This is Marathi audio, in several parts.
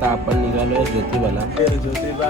आता आपण निघालोय ज्योतिबाला. ज्योतिबा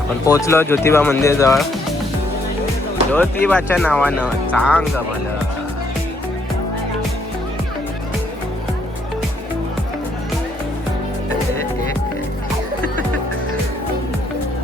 आपण पोहोचलो ज्योतिबा मंदिर जवळ. ज्योतिबाच्या नावानं चांग भलं.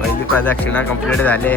पहिली प्रदक्षिणा कंप्लीट झाले.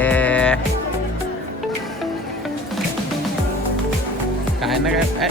काय ना काय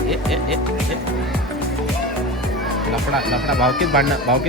लफडा लफडा भावकीत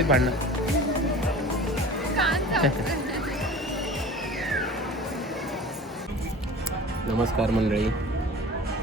भांडणं. नमस्कार मंडळी.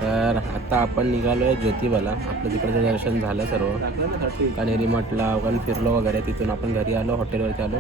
तर आता आपण निघालोय ज्योतिबाला. आपलं तिकडचं दर्शन झालं सर्व. कनेरी मठला वगैरे फिरलो वगैरे. तिथून आपण घरी आलो, हॉटेलवरती आलो.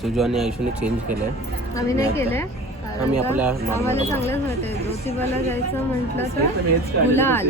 सुजू आणि आयुषने चेंज केलंय. आम्ही नाही केलंय. आम्ही आपल्या आम्हाला चांगलंच वाटतंय. ज्योतिबाला जायचं म्हटलं तर गुलाल.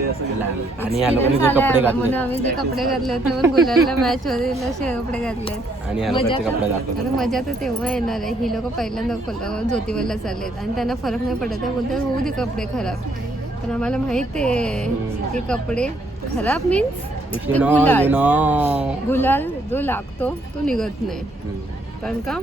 आणि या लोकांनी जे कपडे घातले, आम्ही जे कपडे घातले ते गुलालला मॅच मध्ये असे कपडे घातले. आणि या लोकांचे कपडे दाखवले. आता मजा तर तेव्हा येणार आहे. ही लोक पहिल्यांदा ज्योतिबाला चाललेत आणि त्यांना फरक नाही पडत आहे. बोलतात होऊ दे कपडे खराब. पण आम्हाला माहित आहे की कपडे खराब मीन्स गुलाल जो लागतो तो निघत नाही. कारण का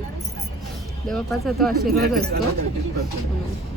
देवबापाचा तो आशीर्वाद असतो.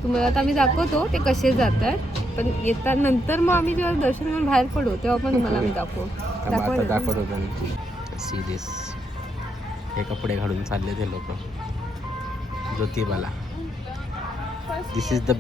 तुम्हाला आता आम्ही दाखवतो ते कसे जातात. पण नंतर मग आम्ही जेव्हा दर्शन करून बाहेर पडू तेव्हा पण तुम्हाला आम्ही दाखवत होतो. सिरियस हे कपडे घालून चालले ते लोक ज्योतिबाला. दिस इज द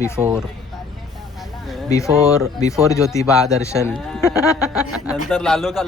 बिफोर ज्योतिबा दर्शन. नंतर लालो का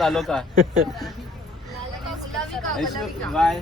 बाय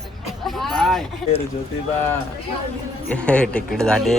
ज्योतिबा. तिकीट झाले.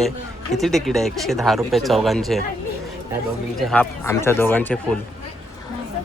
किती तिकीट आहे? 110 रुपये चौघांचे. या दोघींचे हाफ, आमच्या दोघांचे फुल.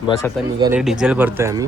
बस आता निघाले. डिझेल भरतोय आम्ही.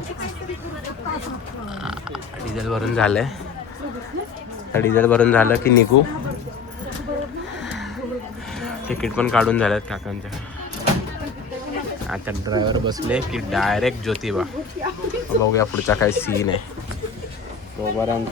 डिझेल भरून झालंय. तर डिझेल भरून झालं की निघू. तिकीट पण काढून झाल्यात काकांच्या. आता ड्रायव्हर बसले की डायरेक्ट ज्योतिबा. बघूया पुढचा काय सीन आहे. तोपर्यंत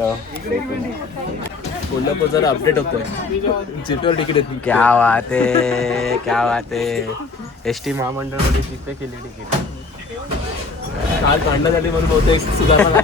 कोल्हापूर जरा अपडेट होतोय. सीटवर तिकीट येते. क्या बात आहे. एस टी महामंडळमध्ये तिथे केली तिकीट. काल काढण्यासाठी म्हणून बहुतेक सुधारणा.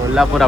कोल्हापूर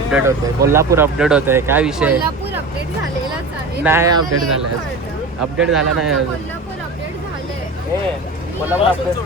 अपडेट होतोय. काय विषय अपडेट झालेलाच आहे. नाही? अपडेट झालाय. अपडेट झाला नाही अजून. कोल्हापूर अपडेट झालंय. कोल्हापूर अपडेट.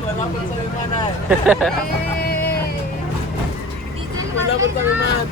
कोल्हापूरचा विमान आहे. कोल्हापूरचा विमान.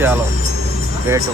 चलो भेटू.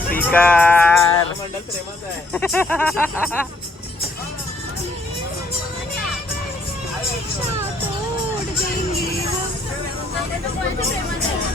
स्पीकर मंडळ प्रेमात आहे.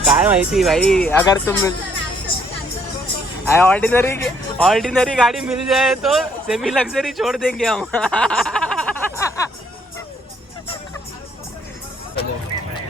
काय माहिती भाई. अगर तुम ऑर्डिनरी गाड़ी मिल जाए तो सेमी लग्जरी छोड़ देंगे हम.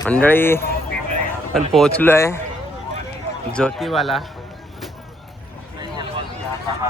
मंडळी पण पोहोचलोय ज्योतिबाला.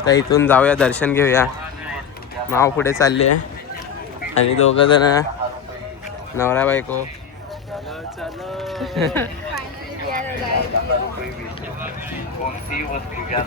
तर इथून जाऊया, दर्शन घेऊया. माव पुढे चालली आहे आणि दोघं जण नवरा बायको.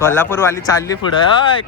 कोल्हापूर वाली चालली पुढे.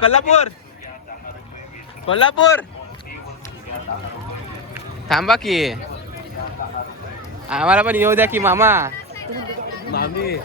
कोल्हापूर थांबा की. आम्हाला पण येऊ द्या की मामा. मामी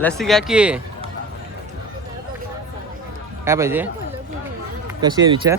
लस्सी घ्या की. काय पाहिजे? कशी आहे विचार.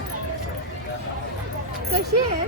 कशी आहे?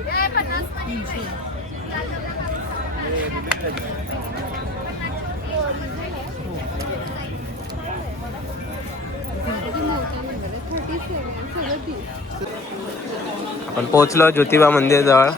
आपण पोहोचलो ज्योतिबा मंदिर जवळ.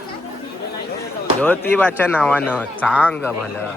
ज्योतिबाच्या नावानं चांग भलं.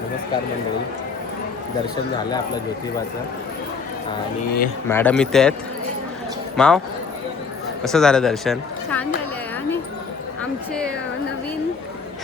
नमस्कार मंडळी. दर्शन झालं आपलं ज्योतिबाचं आणि मॅडम इथे आहेत. माव कसं झालं दर्शन? छान झालंय आणि आमचे नवीन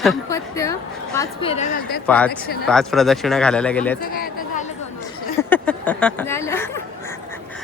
दाम्पत्य 5 फेऱ्या घालतात प्रदक्षिणा. 5 प्रदक्षिणा घालायला गेलेत. आमचं काय आता झालं 2 वर्ष झालं.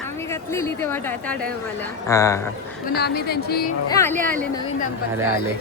आम्ही घातलेली तेव्हा त्या टायमाला हा म्हणून आम्ही त्यांची आले नवीन दाम्पत्य आले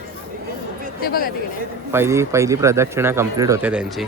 ते बघा तिकडे. पहिली प्रदक्षिणा कंप्लीट होते त्यांची.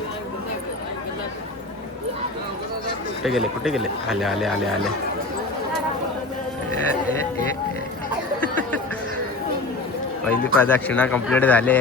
कुठे गेले आले पहिली प्रदक्षिणा कंप्लीट झाले.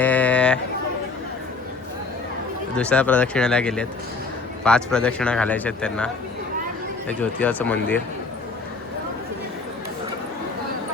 दुसऱ्या प्रदक्षिणाला गेलेत. 5 प्रदक्षिणा घालायच्या आहेत त्यांना. हे ज्योतिबाचं मंदिर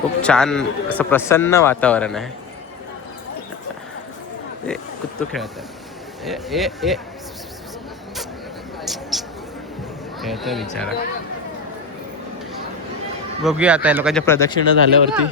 खूप छान असं प्रसन्न वातावरण आहे. कुत्तू खेळतात. खेळतोय बिचारा. बघूया आता या लोकांच्या प्रदक्षिणा झाल्यावरती.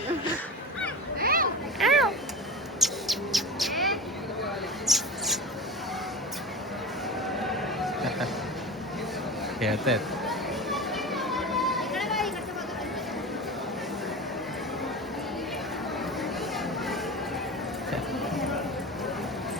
खेळतायत.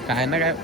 काय ना काय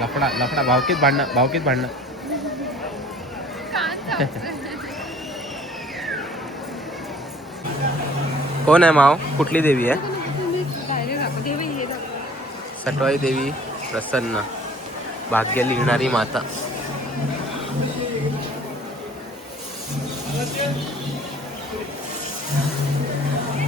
लफडा भावकीत भांडणं. कोण आहे माव? कुठली देवी आहे? सटवाई देवी प्रसन्न, भाग्य लिहिणारी माता.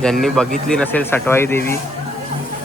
ज्यांनी बघितली नसेल सटवाई देवी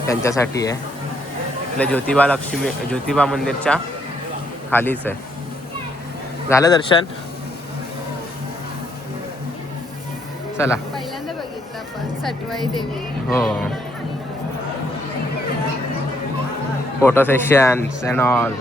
त्यांच्यासाठी आहे. आपल्या ज्योतिबा मंदिरच्या खालीच आहे. झालं दर्शन? चला. पहिल्यांदा बघितलं आपण सटवाई देवी. हो. Photo sessions and all.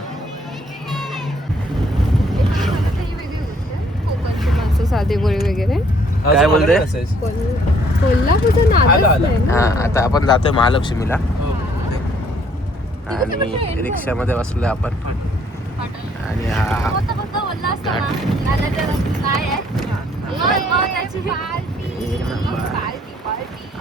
कोकणची माणसं साधे गोळे वगैरे. काय बोलते? कोल्हापूरचं नादच नाही ना. हा आता आपण जातोय महालक्ष्मीला आणि रिक्षामध्ये बसलोय आपण. आणि हा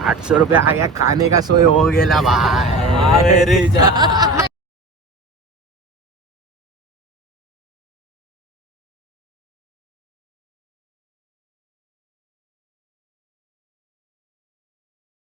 800 रुपये आया खाने का सोय हो गेला भाई.